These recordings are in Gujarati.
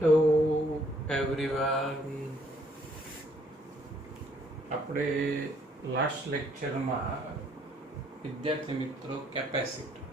હેલો એવરીવન, આપણે લાસ્ટ લેક્ચરમાં વિદ્યાર્થી મિત્રો કેપેસિટર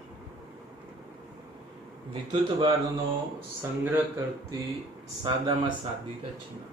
વિદ્યુતભારનો સંગ્રહ કરતી સાદામાં સાદી રચના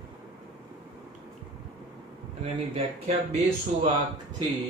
અને એની વ્યાખ્યા બે સુવાહકથી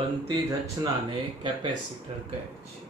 બનતી રચનાને કેપેસિટર કહે છે.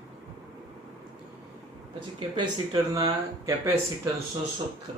પછી કેપેસિટરના કેપેસિટન્સનું સૂત્ર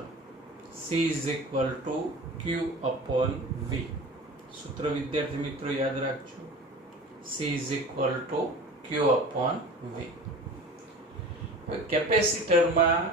C = Q/V. સૂત્ર વિદ્યાર્થી મિત્રો યાદ રાખજો, C = Q/V. કેપેસિટરમાં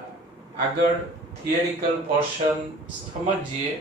આગળ થિયરિકલ પોર્શન સમજીએ.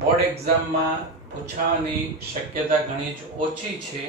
બોર્ડ એક્ઝામમાં પૂછવાની શક્યતા ઘણી જ ઓછી છે,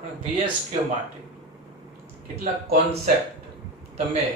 પણ VSQ માટે કેટલાક કોન્સેપ્ટ તમે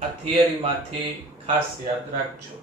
આ થિયરીમાંથી ખાસ યાદ રાખજો.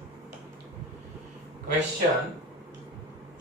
ક્વેશ્ચન: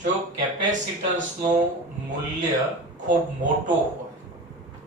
જો કેપેસિટન્સનું મૂલ્ય ખૂબ મોટું હોય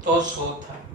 તો શું થાય?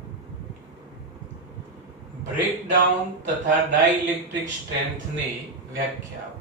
બ્રેકડાઉન તથા ડાઇલેક્ટ્રિક સ્ટ્રેન્થની વ્યાખ્યા આપો.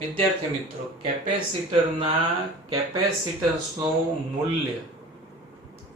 વિદ્યાર્થી મિત્રો, કેપેસિટરના કેપેસિટન્સનું મૂલ્ય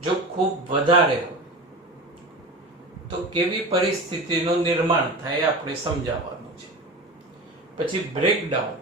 જો ખૂબ વધારે હોય તો કેવી પરિસ્થિતિનું નિર્માણ થાય આપણે સમજાવવાનું છે. પછી બ્રેકડાઉન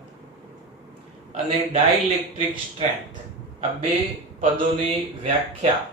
અને ડાઇલેક્ટ્રિક સ્ટ્રેન્થ, આ બે પદોની વ્યાખ્યા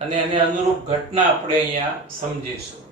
અને એને અનુરૂપ ઘટના આપણે અહીંયા સમજીશું.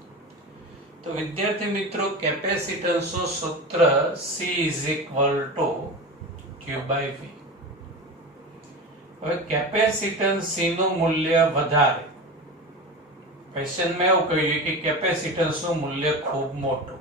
તો વિદ્યાર્થી મિત્રો, કેપેસિટન્સનું સૂત્ર C = Q/V. હવે કેપેસિટન્સ C નું મૂલ્ય વધારે. ક્વેશ્ચનમાં એવું કહ્યું કે કેપેસિટન્સનું મૂલ્ય ખૂબ મોટું,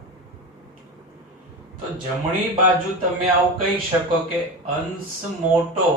તો જમણી બાજુ તમે આવું કહી શકો કે અંશ મોટો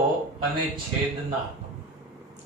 અને છેદ નાનો,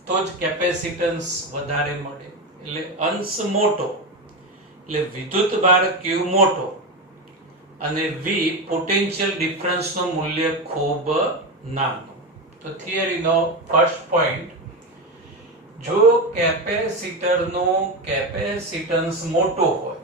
તો જ કેપેસિટન્સ વધારે મળે. એટલે અંશ મોટો એટલે વિદ્યુતભાર Q મોટો અને V પોટેન્શિયલ ડિફરન્સનું મૂલ્ય ખૂબ નાનું. તો થિયરીનો ફર્સ્ટ પોઈન્ટ, જો કેપેસિટરનું કેપેસિટન્સ મોટું હોય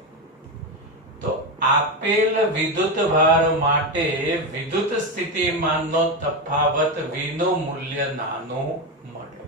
તો આપેલ વિદ્યુતભાર માટે વિદ્યુત સ્થિતિમાનનો તફાવત V નું મૂલ્ય નાનું મળે.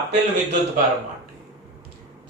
આપેલ વિદ્યુતભાર માટે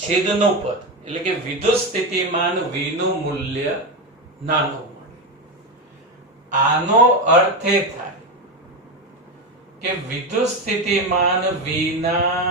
છેદનું પદ એટલે કે વિદ્યુત સ્થિતિમાન V નું મૂલ્ય નાનું મળે. આનો અર્થ એ થાય કે વિદ્યુત સ્થિતિમાન V ના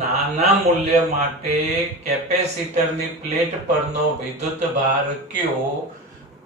નાના મૂલ્ય માટે કેપેસિટરની પ્લેટ પરનો વિદ્યુતભાર Q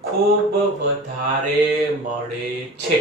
ખૂબ વધારે મળે છે.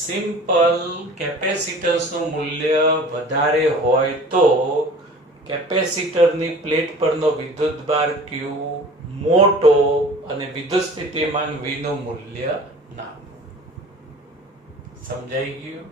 સિમ્પલ કેપેસિટન્સનું મૂલ્ય વધારે હોય તો કેપેસિટરની પ્લેટ પરનો વિદ્યુતભાર Q મોટો અને વિદ્યુત સ્થિતિમાન V નું મૂલ્ય નાનું. સમજાઈ ગયું?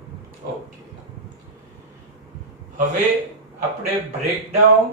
ઓકે. હવે આપણે બ્રેકડાઉન,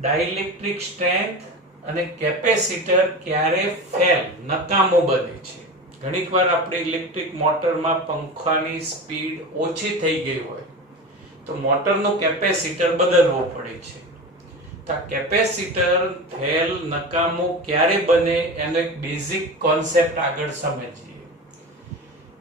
ડાઇલેક્ટ્રિક સ્ટ્રેન્થ અને કેપેસિટર ક્યારે ફેલ નકામું બને છે. ઘણીવાર આપણે ઇલેક્ટ્રિક મોટરમાં પંખાની સ્પીડ ઓછી થઈ ગઈ હોય તો મોટરનું કેપેસિટર બદલવું પડે છે. તો આ કેપેસિટર ફેલ નકામું ક્યારે બને એનો એક બેઝિક કોન્સેપ્ટ આગળ સમજીએ.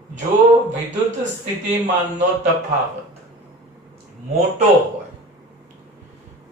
જો વિદ્યુત સ્થિતિમાનનો તફાવત મોટો હોય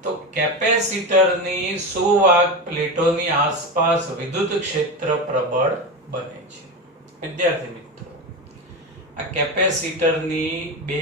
તો કેપેસિટરની સુવાહક પ્લેટોની આસપાસ વિદ્યુત ક્ષેત્ર પ્રબળ બને છે. વિદ્યાર્થી મિત્રો, આ કેપેસિટરની બે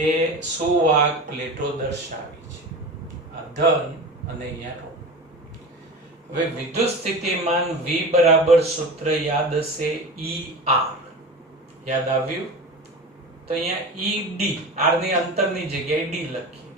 સુવાહક પ્લેટો દર્શાવી છે, આ ધન અને અહીંયા ઋણ. હવે વિદ્યુત સ્થિતિમાન V બરાબર સૂત્ર યાદ હશે, ER. યાદ આવ્યું? તો અહીંયા ED, R ની અંતરની જગ્યાએ D લખીએ.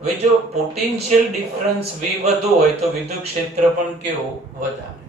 હવે જો પોટેન્શિયલ ડિફરન્સ V વધુ હોય તો વિદ્યુત ક્ષેત્ર પણ કેવું? વધારે.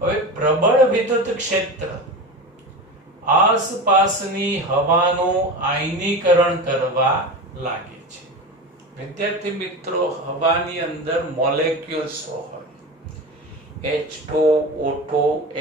હવે પ્રબળ વિદ્યુત ક્ષેત્ર આસપાસની હવાનું આયનીકરણ કરવા લાગે છે. વિદ્યાર્થી મિત્રો, હવાની અંદર મોલેક્યુલ્સ હોય, H2, O2,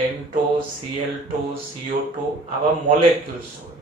N2, Cl2, CO2, આવા મોલેક્યુલ્સ હોય.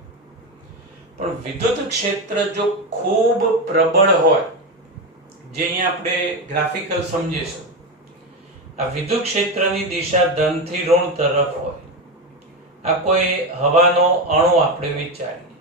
પણ વિદ્યુત ક્ષેત્ર જો ખૂબ પ્રબળ હોય, જે અહીંયા આપણે ગ્રાફિકલ સમજીશું. આ વિદ્યુત ક્ષેત્રની દિશા ધનથી ઋણ તરફ હોય. આ કોઈ હવાનો અણુ આપણે વિચારીએ.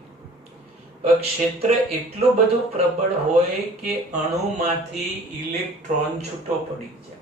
ક્ષેત્ર એટલું બધું પ્રબળ હોય કે અણુમાંથી ઇલેક્ટ્રોન છૂટો પડી જાય.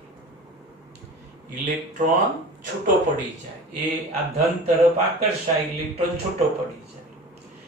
ઇલેક્ટ્રોન છૂટો પડી જાય, એ આ ધન તરફ આકર્ષાય, ઇલેક્ટ્રોન છૂટો પડી જાય,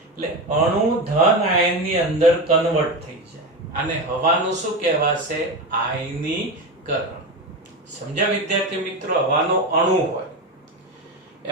એટલે અણુ ધન આયનની અંદર કન્વર્ટ થઈ જાય. આને હવાનું શું કહેવાશે? આયનીકરણ. સમજ્યા વિદ્યાર્થી મિત્રો? હવાનો અણુ હોય,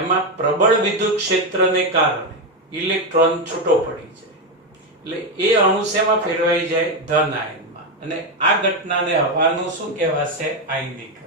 એમાં પ્રબળ વિદ્યુત ક્ષેત્રને કારણે ઇલેક્ટ્રોન છૂટો પડી જાય, એટલે એ અણુ શેમાં ફેરવાઈ જાય? ધન આયનમાં. અને આ ઘટનાને હવાનું શું કહેવાશે? આયનીકરણ.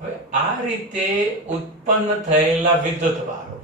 હવે આ રીતે ઉત્પન્ન થયેલા વિદ્યુતભારો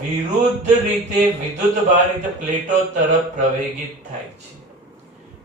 વિરુદ્ધ રીતે વિદ્યુતભારિત પ્લેટો તરફ પ્રવેગિત થાય છે.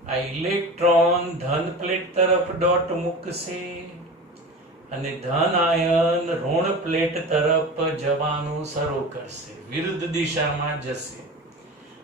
આ ઇલેક્ટ્રોન ધન પ્લેટ તરફ ડોટ મૂકશે અને ધન આયન ઋણ પ્લેટ તરફ જવાનું શરૂ કરશે, વિરુદ્ધ દિશામાં જશે.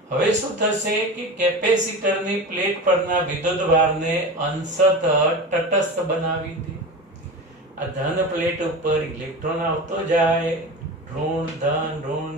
હવે શું થશે કે કેપેસિટરની પ્લેટ પરના વિદ્યુતભારને અંશતઃ તટસ્થ બનાવી દે. આ ધન પ્લેટ ઉપર ઇલેક્ટ્રોન આવતો જાય, ઋણ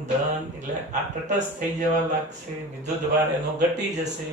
ધન, એટલે આ તટસ્થ થઈ જવા લાગશે, વિદ્યુતભાર એનો ઘટી જશે.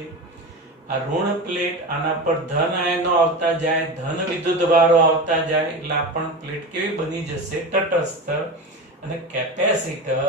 આ ઋણ પ્લેટ, આના પર ધન આયનો આવતા જાય, ધન વિદ્યુતભારો આવતા જાય, એટલે આ પણ પ્લેટ કેવી બની જશે? તટસ્થ. અને કેપેસિટર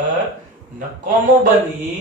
નકામું બની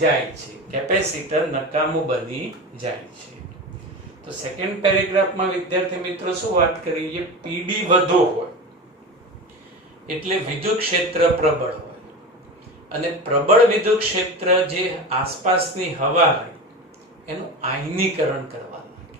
જાય છે. કેપેસિટર નકામું બની જાય છે. તો સેકન્ડ પેરેગ્રાફમાં વિદ્યાર્થી મિત્રો શું વાત કરીએ? પીડી વધુ હોય એટલે વિદ્યુત ક્ષેત્ર પ્રબળ હોય, અને પ્રબળ વિદ્યુત ક્ષેત્ર જે આસપાસની હવા હોય એનું આયનીકરણ કરવા લાગે,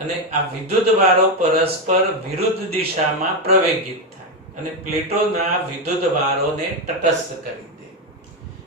અને આ વિદ્યુતભારો પરસ્પર વિરુદ્ધ દિશામાં પ્રવેગિત થાય અને પ્લેટોના વિદ્યુતભારોને તટસ્થ કરી દે.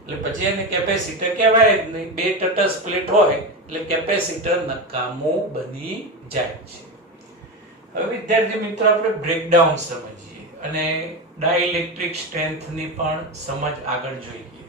એટલે પછી એને કેપેસિટર કહેવાય જ નહીં. બે તટસ્થ પ્લેટ હોય એટલે કેપેસિટર નકામું બની જાય છે. હવે વિદ્યાર્થી મિત્રો આપણે બ્રેકડાઉન સમજીએ અને ડાઇલેક્ટ્રિક સ્ટ્રેન્થની પણ સમજ આગળ જોઈએ.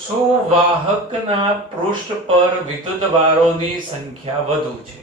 સુવાહકના પૃષ્ઠ પર વિદ્યુતભારોની સંખ્યા વધુ છે.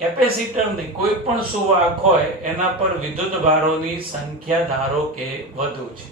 કેપેસિટરની કોઈ પણ સુવાહક હોય એના પર વિદ્યુતભારોની સંખ્યા ધારો કે વધુ છે.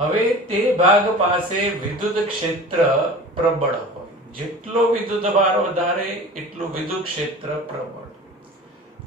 હવે તે ભાગ પાસે વિદ્યુત ક્ષેત્ર પ્રબળ હોય. જેટલો વિદ્યુતભાર વધારે એટલું વિદ્યુત ક્ષેત્ર પ્રબળ.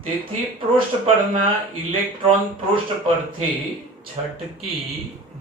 તેથી પૃષ્ઠ પરના ઇલેક્ટ્રોન પૃષ્ઠ પરથી છટકી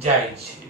જાય છે.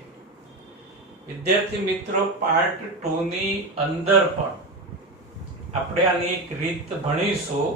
વિદ્યાર્થી મિત્રો, પાર્ટ 2 ની અંદર પણ આપણે આની એક રીત ભણીશું,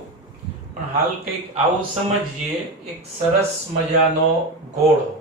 પણ હાલ કંઈક આવું સમજીએ. એક સરસ મજાનો ગોળો,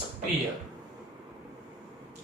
સ્ફિયર.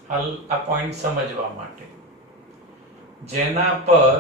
હાલ આ પોઈન્ટ સમજવા માટે, જેના પર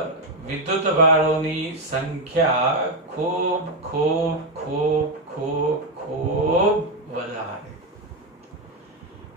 વિદ્યુતભારોની સંખ્યા ખૂબ ખૂબ ખૂબ ખૂબ ખૂબ વધારે,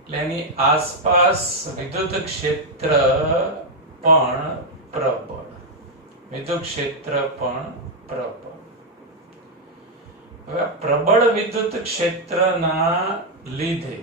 એટલે એની આસપાસ વિદ્યુત ક્ષેત્ર પણ પ્રબળ. વિદ્યુત ક્ષેત્ર પણ પ્રબળ. હવે પ્રબળ વિદ્યુત ક્ષેત્રના લીધે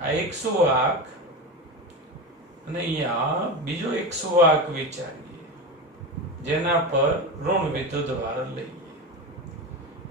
આ એક સુવાહક અને અહીંયા બીજો એક સુવાહક વિચારીએ, જેના પર ઋણ વિદ્યુતભાર લઈએ.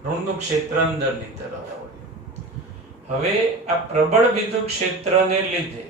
ઋણનું ક્ષેત્ર અંદરની તરફ હોય. હવે આ પ્રબળ વિદ્યુત ક્ષેત્રને લીધે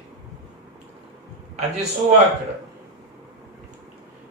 આ જે સુવાહક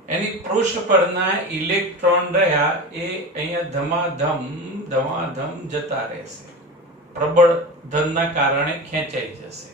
એની પૃષ્ઠ પરના ઇલેક્ટ્રોન રહ્યા એ અહીંયા ધમાધમ જતા રહેશે. પ્રબળ ધનના કારણે ખેંચાઈ જશે.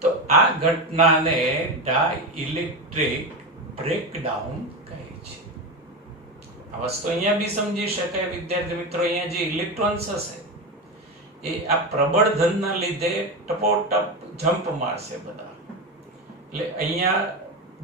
તો આ ઘટનાને ડાઇલેક્ટ્રિક બ્રેકડાઉન કહે છે. આ વસ્તુ અહીંયા બી સમજી શકાય વિદ્યાર્થી મિત્રો. અહીંયા જે ઇલેક્ટ્રોન્સ હશે એ આ પ્રબળ ધનના લીધે ટપોટપ જમ્પ મારશે બધા, એટલે અહીંયા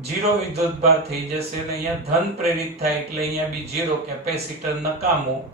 ઝીરો વિદ્યુતભાર થઈ જશે અને અહીંયા ધન પ્રેરિત થાય એટલે અહીંયા બી ઝીરો, કેપેસિટર નકામું.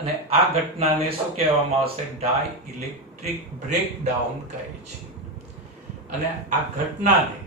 અને આ ઘટનાને શું કહેવામાં આવશે? ડાઇલેક્ટ્રિક બ્રેકડાઉન કહે છે. અને આ ઘટનાને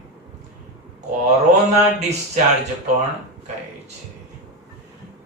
કોરોના ડિસ્ચાર્જ પણ કહે છે.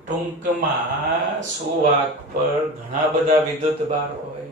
ટૂંકમાં સુવાહક પર ઘણા બધા વિદ્યુતભાર હોય,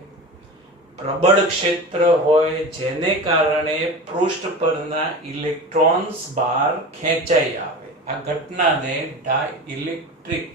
પ્રબળ ક્ષેત્ર હોય જેને કારણે પૃષ્ઠ પરના ઇલેક્ટ્રોન્સ બહાર ખેંચાઈ આવે, આ ઘટનાને ડાઇલેક્ટ્રિક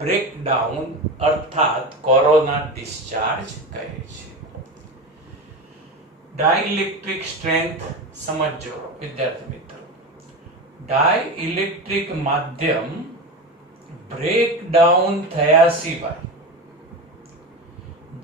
બ્રેકડાઉન અર્થાત કોરોના ડિસ્ચાર્જ કહે છે. ડાઇલેક્ટ્રિક સ્ટ્રેન્થ સમજો વિદ્યાર્થી મિત્રો. ડાઇલેક્ટ્રિક માધ્યમ બ્રેકડાઉન થયા સિવાય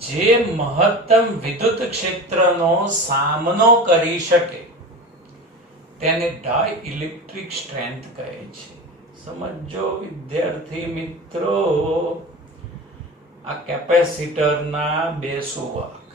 જે મહત્તમ વિદ્યુત ક્ષેત્રનો સામનો કરી શકે તેને ડાઇલેક્ટ્રિક સ્ટ્રેન્થ કહે છે. સમજો વિદ્યાર્થી મિત્રો, આ કેપેસિટરના બે સુવાહક.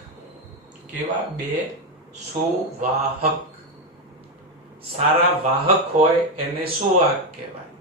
કેવા? બે સુવાહક. સારા વાહક હોય એને સુવાહક કહેવાય,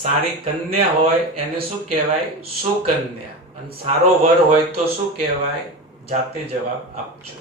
સારી કન્યા હોય એને શું કહેવાય? સુકન્યા. અને સારો વર હોય તો શું કહેવાય? જાતે જવાબ આપજો.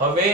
હવે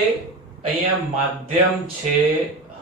અહીંયા માધ્યમ છે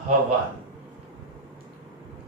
હવા,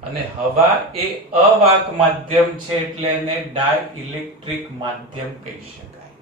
અને હવા એ અવાહક માધ્યમ છે એટલે એને ડાઇલેક્ટ્રિક માધ્યમ કહી શકાય.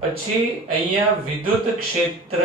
પછી અહીંયા વિદ્યુત ક્ષેત્ર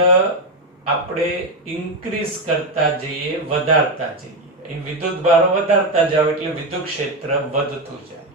આપણે ઇન્ક્રીઝ કરતા જઈએ, વધારતા જઈએ. અહીં વિદ્યુત ભારો વધારતા જાવ એટલે વિદ્યુત ક્ષેત્ર વધતું જાય.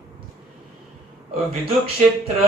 હવે વિદ્યુત ક્ષેત્ર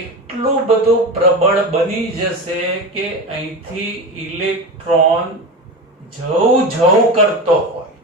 એટલું બધું પ્રબળ બની જશે કે અહીંથી ઇલેક્ટ્રોન જવ કરતો હોય,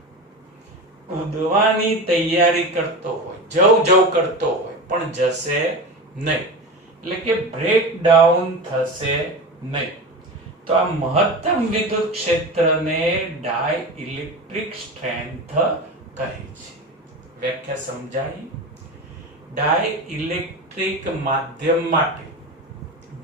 ઉડવાની તૈયારી કરતો હોય, જવ કરતો હોય, પણ જશે નહીં. એટલે કે બ્રેકડાઉન થશે નહીં. તો આ મહત્તમ વિદ્યુત ક્ષેત્રને ડાઇલેક્ટ્રિક સ્ટ્રેન્થ કહે છે. વ્યાખ્યા સમજાઈ? ડાઇલેક્ટ્રિક માધ્યમ માટે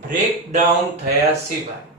બ્રેકડાઉન થયા સિવાય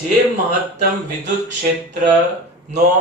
જે મહત્તમ વિદ્યુત ક્ષેત્રનો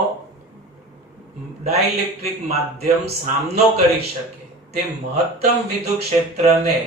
ડાઇલેક્ટ્રિક માધ્યમ સામનો કરી શકે તે મહત્તમ વિદ્યુત ક્ષેત્રને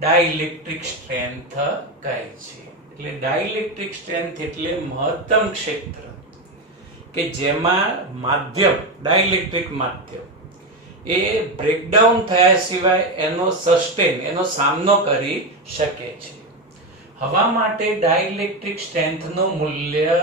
ડાઇલેક્ટ્રિક સ્ટ્રેન્થ કહે છે. એટલે ડાઇલેક્ટ્રિક સ્ટ્રેન્થ એટલે મહત્તમ ક્ષેત્ર કે જેમાં માધ્યમ, ડાઇલેક્ટ્રિક માધ્યમ એ બ્રેકડાઉન થયા સિવાય એનો સામનો કરી શકે છે. હવા માટે ડાઇલેક્ટ્રિક સ્ટ્રેન્થનું મૂલ્ય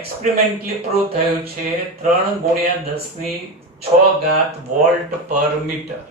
એક્સપેરિમેન્ટલી પ્રૂવ થયું છે 3×10⁶ વોલ્ટ પર મીટર.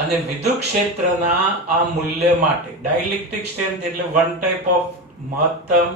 અને વિદ્યુત ક્ષેત્રના આ મૂલ્ય માટે ડાઇલેક્ટ્રિક સ્ટ્રેન્થ એટલે વન ટાઈપ ઓફ મહત્તમ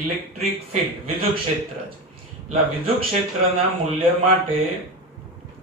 ઇલેક્ટ્રિક ફિલ્ડ, વિદ્યુત ક્ષેત્ર છે. એટલે વિદ્યુત ક્ષેત્રના મૂલ્ય માટે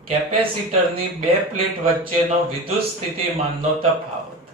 કેપેસિટરની બે પ્લેટ વચ્ચેનો વિદ્યુત સ્થિતિમાનનો તફાવત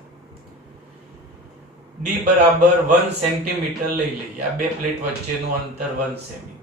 D બરાબર 1 સેન્ટીમીટર લઈ લઈએ. આ બે પ્લેટ વચ્ચેનું અંતર 1 સેમી.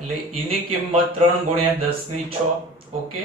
એટલે E ની કિંમત 3×10⁶. ઓકે.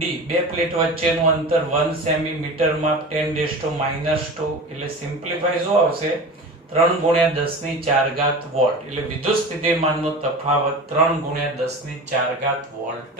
D બે પ્લેટ વચ્ચેનું અંતર 1 સેમીમીટરમાં 10⁻². એટલે સિમ્પ્લિફાઈ શું આવશે? 3×10⁴ વોલ્ટ. એટલે વિદ્યુત સ્થિતિમાનનો તફાવત 3×10⁴ વોલ્ટ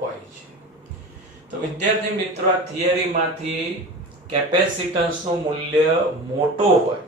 હોય છે. તો વિદ્યાર્થી મિત્રો, આ થિયરીમાંથી કેપેસિટન્સનું મૂલ્ય મોટું હોય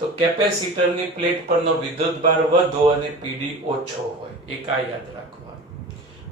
તો કેપેસિટરની પ્લેટ પરનો વિદ્યુતભાર વધુ અને PD ઓછો હોય, એક આ યાદ રાખવાનું.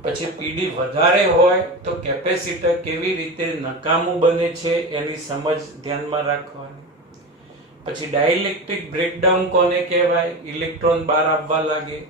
પછી PD વધારે હોય તો કેપેસિટર કેવી રીતે નકામું બને છે એની સમજ ધ્યાનમાં રાખવાની. પછી ડાઇલેક્ટ્રિક બ્રેકડાઉન કોને કહેવાય? ઇલેક્ટ્રોન બહાર આવવા લાગે.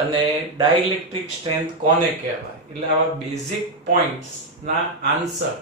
અને ડાઇલેક્ટ્રિક સ્ટ્રેન્થ કોને કહેવાય? એટલે આવા બેઝિક પોઈન્ટ્સ ના આન્સર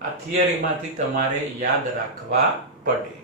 આ થિયરીમાંથી તમારે યાદ રાખવા પડે.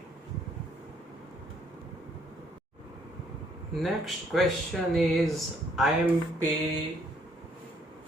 Next question is IMP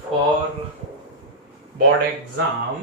for board exam.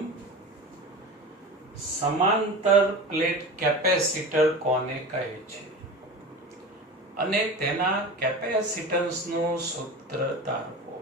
સમાંતર પ્લેટ કેપેસિટર કોને કહે છે અને તેના કેપેસિટન્સનું સૂત્ર તારવો.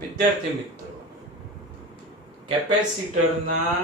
વિદ્યાર્થી મિત્રો, કેપેસિટરના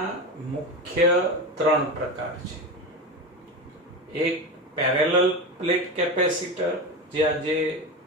મુખ્ય 3 પ્રકાર છે. એક પેરેલલ પ્લેટ કેપેસિટર, જે આજે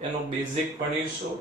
એનું બેઝિક ભણીશું.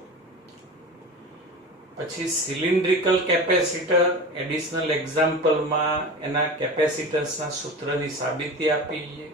પછી સિલિન્ડ્રિકલ કેપેસિટર, એડિશનલ એક્ઝામ્પલમાં એના કેપેસિટન્સના સૂત્રની સાબિતી આપીએ.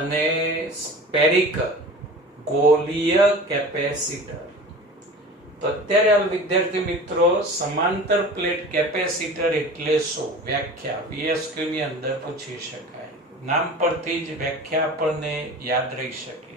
અને સ્પેરિકલ ગોળીય કેપેસિટર. તો અત્યારે હાલ વિદ્યાર્થી મિત્રો સમાંતર પ્લેટ કેપેસિટર એટલે શું વ્યાખ્યા VSQ ની અંદર પૂછી શકાય. નામ પરથી જ વ્યાખ્યા આપણને યાદ રહી શકે.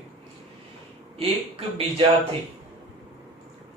એકબીજાથી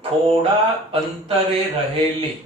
થોડા અંતરે રહેલી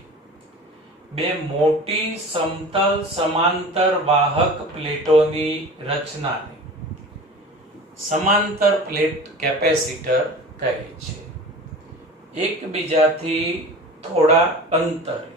બે મોટી સમતલ સમાંતર વાહક પ્લેટોની રચનાને સમાંતર પ્લેટ કેપેસિટર કહે છે. એકબીજાથી થોડા અંતરે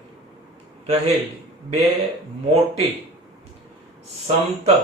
રહેલી બે મોટી સમતલ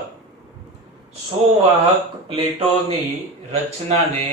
સુવાહક પ્લેટોની રચનાને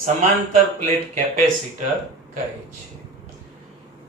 સમાંતર પ્લેટ કેપેસિટર કહે છે.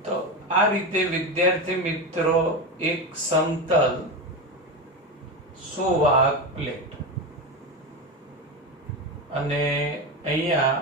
તો આ રીતે વિદ્યાર્થી મિત્રો એક સમતલ સુવાહક પ્લેટ અને અહીંયા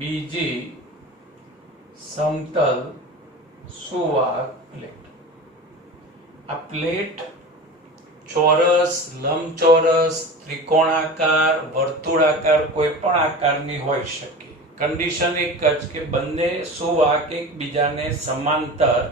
બીજી સમતલ સુવાહક પ્લેટ. આ પ્લેટ ચોરસ, લંબચોરસ, ત્રિકોણાકાર, વર્તુળાકાર કોઈ પણ આકારની હોઈ શકે. કન્ડિશન એક જ કે બંને સુવાહક એકબીજાને સમાંતર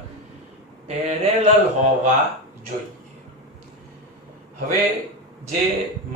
પેરેલલ હોવા જોઈએ. હવે જે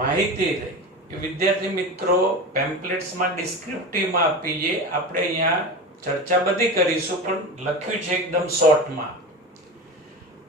માહિતી રહી એ વિદ્યાર્થી મિત્રો પેમ્પલેટ્સમાં ડિસ્ક્રિપ્ટિવમાં આપીએ. આપણે અહીંયા ચર્ચા બધી કરીશું પણ લખ્યું છે એકદમ શોર્ટમાં.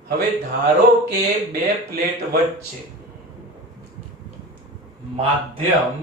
હવે ધારો કે બે પ્લેટ વચ્ચે માધ્યમ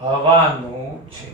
હવાનું છે.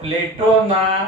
પ્લેટોના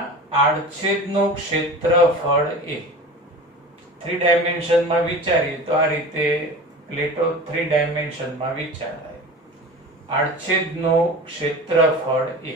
આડછેદનું ક્ષેત્રફળ એ 3 ડાયમેન્શનમાં વિચારીએ તો આ રીતે પ્લેટો 3 ડાયમેન્શનમાં વિચારાય. આડછેદનું ક્ષેત્રફળ એ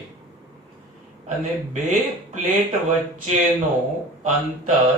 અને બે પ્લેટ વચ્ચેનું અંતર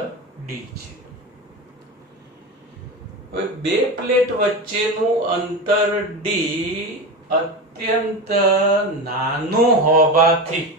d છે. હવે બે પ્લેટ વચ્ચેનું અંતર d અત્યંત નાનું હોવાથી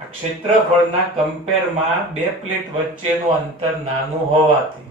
આ ક્ષેત્રફળના કમ્પેરમાં બે પ્લેટ વચ્ચેનું અંતર નાનું હોવાથી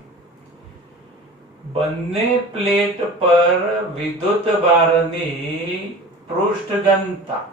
બંને પ્લેટ પર વિદ્યુતભારની પૃષ્ઠઘનતા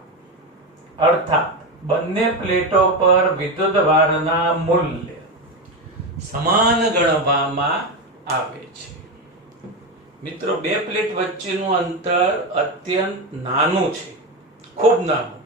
અર્થાત બંને પ્લેટો પર વિદ્યુતભારના મૂલ્ય સમાન ગણવામાં આવે છે. મિત્રો બે પ્લેટ વચ્ચેનું અંતર અત્યંત નાનું છે, ખૂબ નાનું,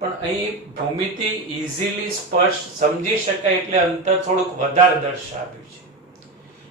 પણ અહીં ભૂમિતિ ઈઝીલી સ્પષ્ટ સમજી શકાય એટલે અંતર થોડુંક વધારે દર્શાવ્યું છે.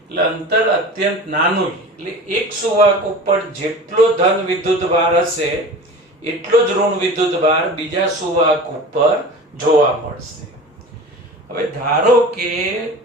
એટલે અંતર અત્યંત નાનું એટલે એક સુવાહક ઉપર જેટલો ધન વિદ્યુતભાર હશે એટલો જ ઋણ વિદ્યુતભાર બીજા સુવાહક ઉપર જોવા મળશે. હવે ધારો કે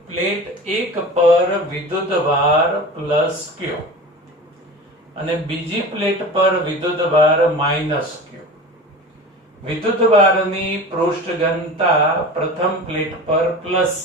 પ્લેટ 1 પર વિદ્યુતભાર +q અને બીજી પ્લેટ પર વિદ્યુતભાર -q. વિદ્યુતભારની પૃષ્ઠઘનતા પ્રથમ પ્લેટ પર +σ.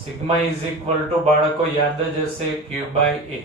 સિગ્મા બાળકો યાદ જ હશે q/a.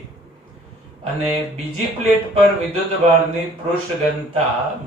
અને બીજી પ્લેટ પર વિદ્યુતભારની પૃષ્ઠઘનતા -σ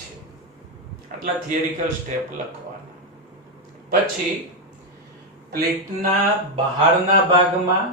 છે. આટલા થિયરિકલ સ્ટેપ લખવાના. પછી પ્લેટના બહારના ભાગમાં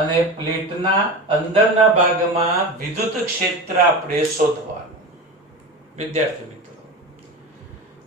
અને પ્લેટના અંદરના ભાગમાં વિદ્યુત ક્ષેત્ર આપણે શોધવાનું. વિદ્યાર્થી મિત્રો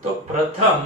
તો પ્રથમ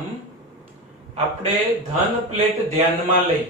આપણે ધન પ્લેટ ધ્યાનમાં લઈએ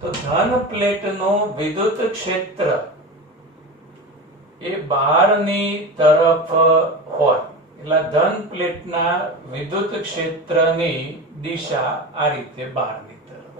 તો ધન પ્લેટનું વિદ્યુત ક્ષેત્ર એ બહારની તરફ હોય એટલે ધન પ્લેટના વિદ્યુત ક્ષેત્રની દિશા આ રીતે બહારની તરફ.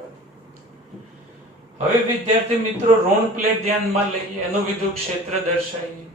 હવે વિદ્યાર્થી મિત્રો ઋણ પ્લેટ ધ્યાનમાં લઈએ, એનું વિદ્યુત ક્ષેત્ર દર્શાવીએ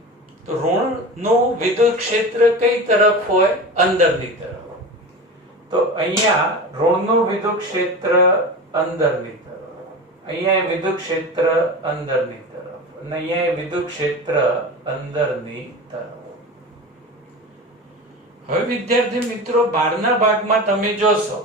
તો ઋણનું વિદ્યુત ક્ષેત્ર કઈ તરફ હોય? અંદરની તરફ. તો અહીંયા ઋણનું વિદ્યુત ક્ષેત્ર અંદરની તરફ, અહીંયા વિદ્યુત ક્ષેત્ર અંદરની તરફ અને અહીંયા વિદ્યુત ક્ષેત્ર અંદરની તરફ. હવે વિદ્યાર્થી મિત્રો બહારના ભાગમાં તમે જોશો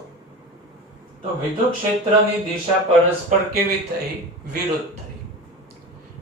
તો વિદ્યુત ક્ષેત્રની દિશા પરસ્પર કેવી થઈ? વિરુદ્ધ થઈ.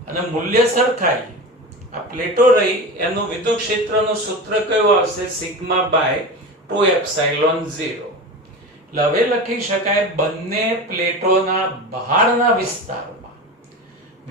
અને મૂલ્ય સરખાઈ. આ પ્લેટો રહી એનું વિદ્યુત ક્ષેત્રનું સૂત્ર કયું આવશે? σ/2ε0. હવે લખી શકાય બંને પ્લેટોના બહારના વિસ્તારમાં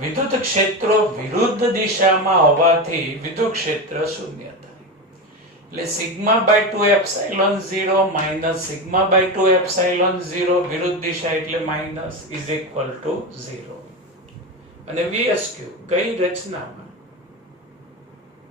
વિદ્યુત ક્ષેત્રો વિરુદ્ધ દિશામાં હોવાથી વિદ્યુત ક્ષેત્ર શૂન્ય થાય. એટલે sigma by 2 epsilon 0 minus sigma by 2 epsilon 0 વિરુદ્ધ દિશા એટલે માઇનસ ઇઝ ઇક્વલ ટુ 0. અને VSQ કઈ રચનામાં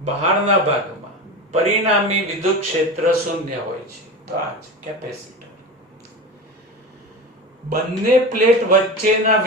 બહારના ભાગમાં પરિણામી વિદ્યુત ક્ષેત્ર શૂન્ય હોય છે તો આ છે કેપેસિટર. બંને પ્લેટ વચ્ચેના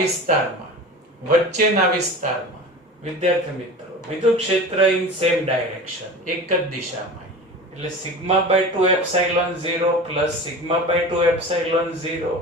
વિસ્તારમાં વિદ્યાર્થી મિત્રો વિદ્યુત ક્ષેત્ર ઇન સેમ ડાયરેક્શન એક જ દિશામાં એટલે sigma by 2 epsilon 0 plus sigma by 2 epsilon 0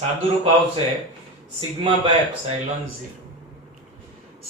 સાદુરૂપ આવશે સિગ્મા બાય એપ્સિલોન 0.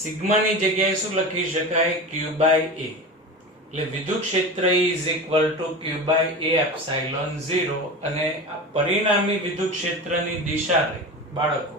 સિગ્મા ની જગ્યાએ શું લખી શકાય q બાય a એટલે વિદ્યુત ક્ષેત્ર is equal to q by a epsilon 0 અને આ પરિણામી વિદ્યુત ક્ષેત્રની દિશા રહી બાળકો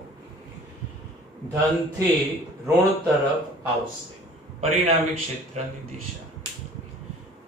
ધન થી ઋણ તરફ આવશે પરિણામી ક્ષેત્રની દિશા.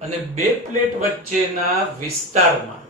અને બે પ્લેટ વચ્ચેના વિસ્તારમાં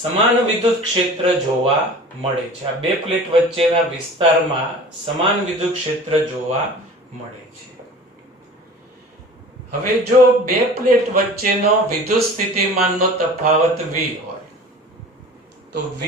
સમાન વિદ્યુત ક્ષેત્ર જોવા મળે છે. આ બે પ્લેટ વચ્ચેના વિસ્તારમાં સમાન વિદ્યુત ક્ષેત્ર જોવા મળે છે. હવે જો બે પ્લેટ વચ્ચેનો વિદ્યુત સ્થિતિમાનનો તફાવત v હોય તો v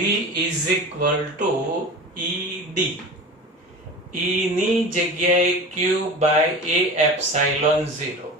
is equal to ed. E ની જગ્યાએ q by a epsilon 0.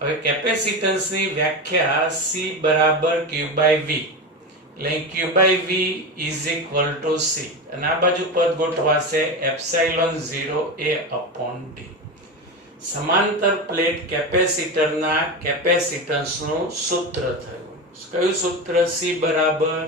હવે કેપેસિટન્સની વ્યાખ્યા C બરાબર q by v એટલે q by v is equal to c અને આ બાજુ પદ ગોઠવાશે epsilon 0 a upon d. સમાંતર પ્લેટ કેપેસિટરના કેપેસિટન્સનું સૂત્ર થયું. કયું સૂત્ર? C બરાબર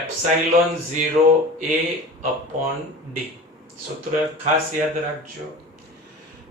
epsilon 0 a upon d. સૂત્ર ખાસ યાદ રાખજો.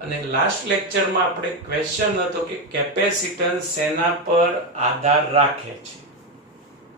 અને લાસ્ટ લેક્ચરમાં આપણે ક્વેશ્ચન હતો કે કેપેસિટન્સ શેના પર આધાર રાખે છે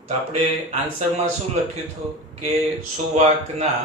તો આપણે આન્સરમાં શું લખ્યું હતું કે સુવાહકના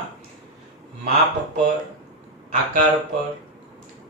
માપ પર, આકાર પર,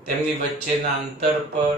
તેમની વચ્ચેના અંતર પર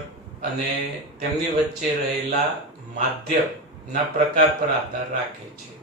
અને તેમની વચ્ચે રહેલા માધ્યમના પ્રકાર પર આધાર રાખે છે.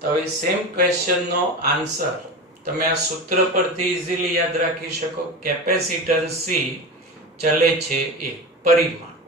તો હવે સેમ ક્વેશ્ચનનો આન્સર તમે આ સૂત્ર પરથી ઈઝીલી યાદ રાખી શકો. કેપેસિટન્સ C ચલે છે એ પરિમાણ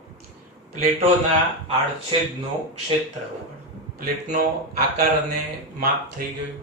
પ્લેટોના આડછેદનું ક્ષેત્રફળ, પ્લેટનો આકાર અને માપ થઈ ગયું.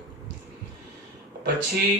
પછી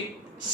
C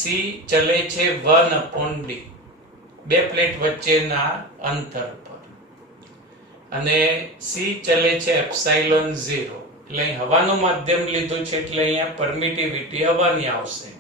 ચલે છે 1 upon d બે પ્લેટ વચ્ચેના અંતર પર અને C ચલે છે એપ્સિલોન 0 એટલે હવાનું માધ્યમ લીધું છે એટલે અહીંયા પરમિટિવિટી હવાની આવશે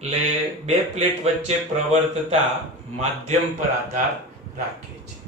એટલે બે પ્લેટ વચ્ચે પ્રવર્તતા માધ્યમ પર આધાર રાખે છે.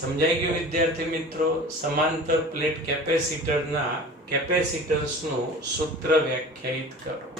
સમજાઈ ગયું વિદ્યાર્થી મિત્રો? સમાંતર પ્લેટ કેપેસિટરના કેપેસિટન્સનું સૂત્ર વ્યાખ્યાયિત કરો.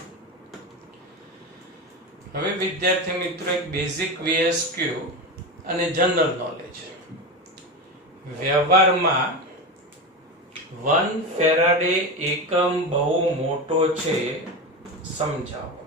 હવે વિદ્યાર્થી મિત્રો એક બેઝિક VSQ અને જનરલ નોલેજ. વ્યવહારમાં 1 ફેરાડે એકમ બહુ મોટો છે સમજાવો.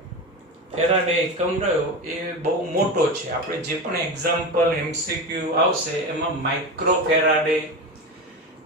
ફેરાડે એકમ રહ્યો એ બહુ મોટો છે. આપણે જે પણ એક્ઝામ્પલ MCQ આવશે એમાં માઇક્રો ફેરાડે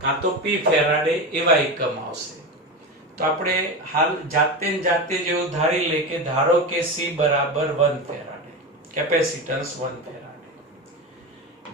કાં તો p ફેરાડે એવા એકમ આવશે. તો આપણે હાલ જાતે જેવું ધારી લે કે ધારો કે C બરાબર 1 ફેરાડે, કેપેસિટન્સ 1 ફેરાડે.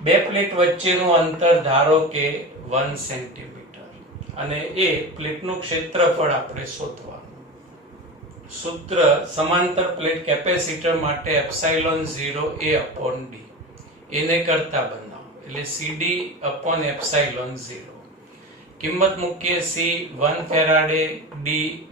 બે પ્લેટ વચ્ચેનું અંતર ધારો કે 1 સેન્ટીમીટર અને એ પ્લેટનું ક્ષેત્રફળ આપણે શોધવાનું. સૂત્ર સમાંતર પ્લેટ કેપેસિટર માટે એપ્સિલોન 0 a upon d એને કરતા બનાવો એટલે CD upon એપ્સિલોન 0. કિંમત મૂકીએ C 1 ફેરાડે, D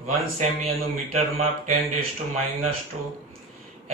1 સેમીનું મીટર માપ 10⁻²,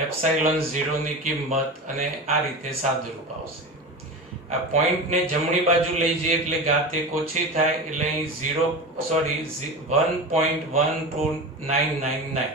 એપ્સિલોન 0 ની કિંમત અને આ રીતે સાદુરૂપ આવશે. આ પોઈન્ટ ને જમણી બાજુ લઈ જઈએ એટલે ઘાત 1 ઓછી થાય એટલે અહીં 1.12999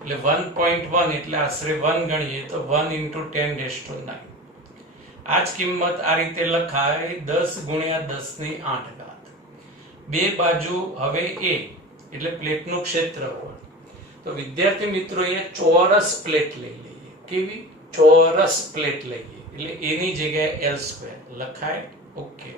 એટલે 1.1 એટલે આશરે 1 ગણીએ તો 1 × 10⁻9. આ જ કિંમત આ રીતે લખાય 10 × 10⁸. બે બાજુ હવે a એટલે પ્લેટનું ક્ષેત્રફળ. તો વિદ્યાર્થી મિત્રો એ ચોરસ પ્લેટ લઈ લઈએ. કેવી? ચોરસ પ્લેટ લઈએ એટલે a ની જગ્યાએ L² લખાય. ઓકે.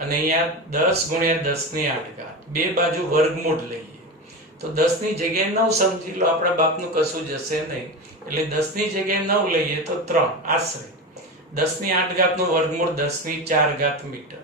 અને અહીંયા 10 × 10⁸. બે બાજુ વર્ગમૂળ લઈએ તો 10 ની જગ્યાએ 9 સમજી લો, આપણા બાપનું કશું જશે નહીં. એટલે 10 ની જગ્યાએ 9 લઈએ તો 3 આશરે 10 ની 8 ઘાત નું વર્ગમૂળ 10 ની 4 ઘાત મીટર.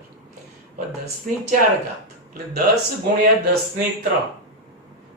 10 ની 4 ઘાત એટલે 10 ગુણ્યા 10 ની 3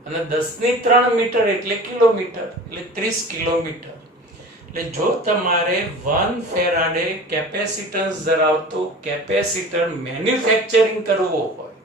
અને 10 ની 3 મીટર એટલે કિલોમીટર, એટલે 30 કિલોમીટર. એટલે જો તમારે 1 ફેરાડે કેપેસિટન્સ ધરાવતું કેપેસિટર મેન્યુફેક્ચરિંગ કરવું હોય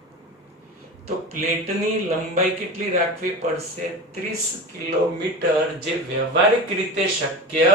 તો પ્લેટની લંબાઈ કેટલી રાખવી પડશે? 30 કિલોમીટર, જે વ્યવહારિક રીતે શક્ય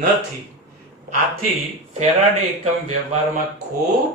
નથી. આથી ફેરાડે એકમ વ્યવહારમાં ખૂબ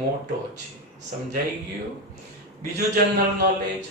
મોટો છે. સમજાઈ ગયું? બીજું જનરલ નોલેજ,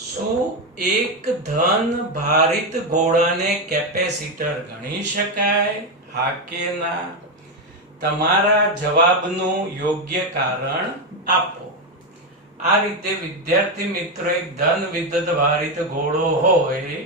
શું એક ધન ભારિત ગોળાને કેપેસિટર ગણી શકાય? હા કે ના? તમારા જવાબનું યોગ્ય કારણ આપો. આ રીતે વિદ્યાર્થી મિત્રો, એક ધન વિદ્યુત ભારિત ગોળો હોય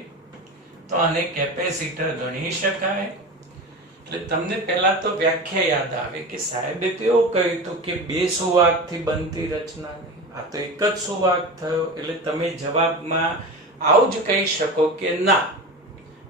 તો આને કેપેસિટર ગણી શકાય. એટલે તમને પહેલા તો વ્યાખ્યા યાદ આવે કે સાહેબે તો એવું કહ્યું હતું કે 2 સુવાહકથી બનતી રચના નહીં. આ તો એક જ સુવાહક થયો, એટલે તમે જવાબમાં આવું જ કહી શકો કે ના.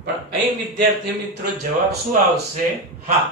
પણ અહીં વિદ્યાર્થી મિત્રો જવાબ શું આવશે? હા.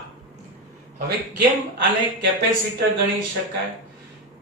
હવે કેમ આને કેપેસિટર ગણી શકાય?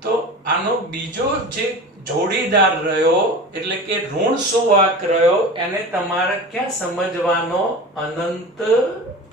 તો આનો બીજો જે જોડીદાર રહ્યો એટલે કે ઋણ સુવાહક રહ્યો, એને તમારે ક્યાં સમજવાનો? અનંત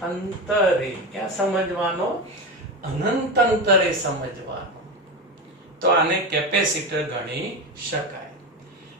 અંતરે. ક્યાં સમજવાનો? અનંત અંતરે સમજવાનો. તો આને કેપેસિટર ગણી શકાય.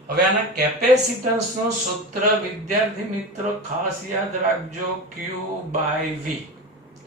હવે આના કેપેસિટન્સ નું સૂત્ર વિદ્યાર્થી મિત્રો ખાસ યાદ રાખજો, Q/V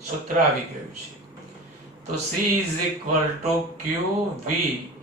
સૂત્ર આવી ગયું છે. તો C = QV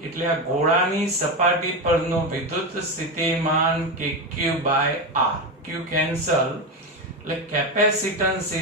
એટલે આ ગોળાની સપાટી પરનું વિદ્યુત સ્થિતિમાન કે Q/R. Q કેન્સલ એટલે કેપેસિટન્સ =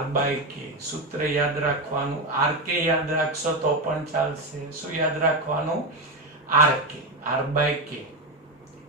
R/K. સૂત્ર યાદ રાખવાનું. RK યાદ રાખશો તો પણ ચાલશે. શું યાદ રાખવાનું? RK, R/K.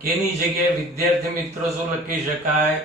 K ની જગ્યાએ વિદ્યાર્થી મિત્રો શું લખી શકાય?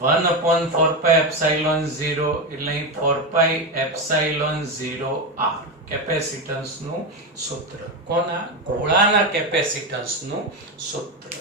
1/4πε0 એટલે 4πε0R કેપેસિટન્સ નું સૂત્ર. કોના? ગોળાના કેપેસિટન્સ નું સૂત્ર.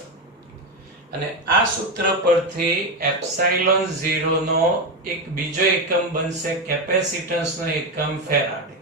અને આ સૂત્ર પરથી ε0 નો એક બીજો એકમ બનશે કેપેસિટન્સ નો એકમ ફેરાડે.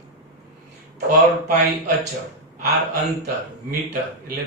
4π અચળ, R અંતર, મીટર એટલે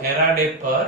ફેરાડે પર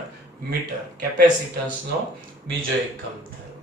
મીટર કેપેસિટન્સ નો બીજો એકમ થયો.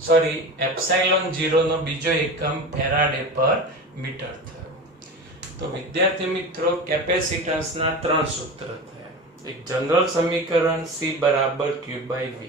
સોરી, ε0 નો બીજો એકમ ફેરાડે પર મીટર થયો. તો વિદ્યાર્થી મિત્રો, કેપેસિટન્સ ના 3 સૂત્ર થયા. એક જનરલ સમીકરણ C = Q/V.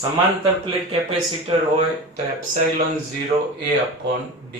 સમાંતર પ્લેટ કેપેસિટર હોય તો ε0A/d.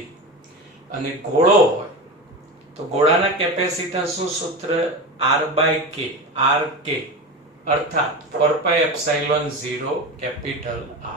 અને ગોળો હોય તો ગોળાના કેપેસિટન્સ નું સૂત્ર R/K, RK અર્થાત 4πε0 કેપિટલ R.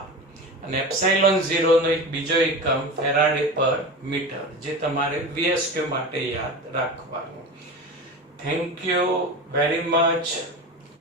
અને ε0 નો એક બીજો એકમ ફેરાડે પર મીટર, જે તમારે VSQ માટે યાદ રાખવાનું. Thank you very much.